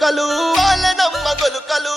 గొలుకలు వాలెనమ్మ గొలుకలు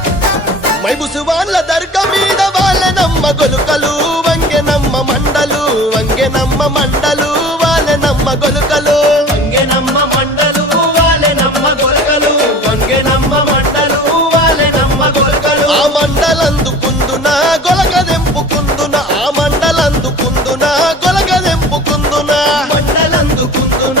మైబుసు వాళ్ళ దర్గా మీద వాలెనమ్మ గొలుకలు వంగెనమ్మ మండలు వంగెనమ్మ మండలు వాలెనమ్మ గొలుకలు వంగెనమ్మ మండలు వాలెనమ్మ గొలకలు వంగెనమ్మ మండలు వాలెనమ్మ గొలకలు ఆ మండలందుకుందున గొలగదెంపుకుందున ఆ మండలందుకుందున గొలగదెంపుకుందున మండలందుకుందున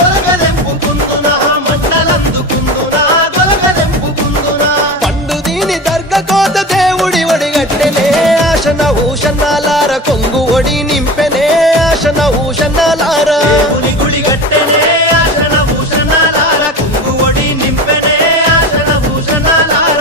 గొలకదెంపుకుందున మండలందుకుందున గొలకదెంపుకుందున పండు దీని దర్గా కోత దేవుడి ఒడిగట్టెనే ఆశన ఊషన్నాలార కొంగు ఒడి నింపెనే ఆశన ఊషన్నాలార దేవుని గుడి గట్టెనే ఆశన భూషణాలార కుంగు ఒడి నింపెనే ఆశన భూషణాలార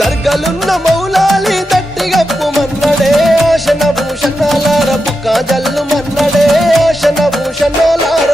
దర్గలున్న మౌలాలి దట్టిగప్పు మన్నడే ఆశన భూషణాలార బుక్క జల్లు మన్నడే ఆశన భూషణాలార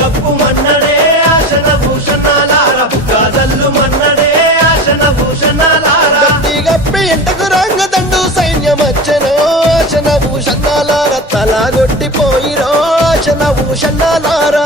గప్పు మన్నడే ఆశన భూషణాలార బుక్కాజల్లు మన్నడే ఆశన భూషణాలార దట్టిగప్పి ఎంటకు రంగ దండు సైన్యమచ్చెనో ఆశన భూషణాలార తలగొట్టిపోయిరో ఆశన భూషణాలార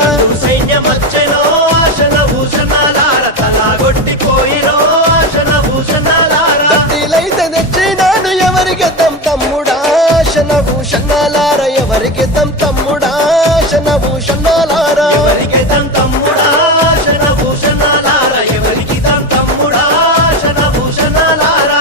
సైన్యమచ్చెనో ఆశన భూషణాలార తలాగొట్టిపోయిరో ఆశన భూషణాలార దట్టిలైతే తెచ్చినాను ఎవరికి తమ్ముడా ఆశన భూషణాలార ఎవరికి తమ్ముడా ఆశన భూషణాలార ఎవరికి తమ్ముడా ఆశన భూషణాలార ఎవరికి తమ్ముడా ఆశన భూషణాలార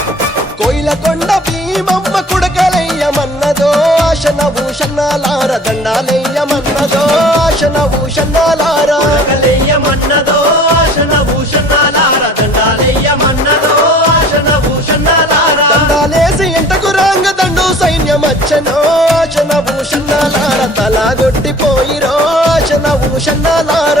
కోయిలకొండ భీమమ్మ కుడకలయ్యమన్నదో ఆశన భూషణాలార దండాలయ్యమన్నదో ఆశన భూషణాలార కొలకలెయ్యమన్నదో ఆశన భూషణాలార దండాలెయ్యమన్నదో ఆశన భూషణాలార దండాలేసి ఎంటకు రంగ దండు సైన్యమచ్చనో ఆశన భూషణాలార తలగొట్టిపోయిరో ఆశన భూషణాలార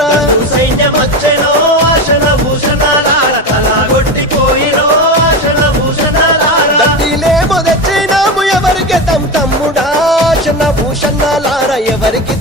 సైన్యమచ్చెనో ఆశన భూషణాలార తలాగొట్టిపోయిరో ఆశన భూషణాలార దట్టిలేమో తెచ్చినాము ఎవరికి తమ్ముడా ఆశన భూషణాలార ఎవరికి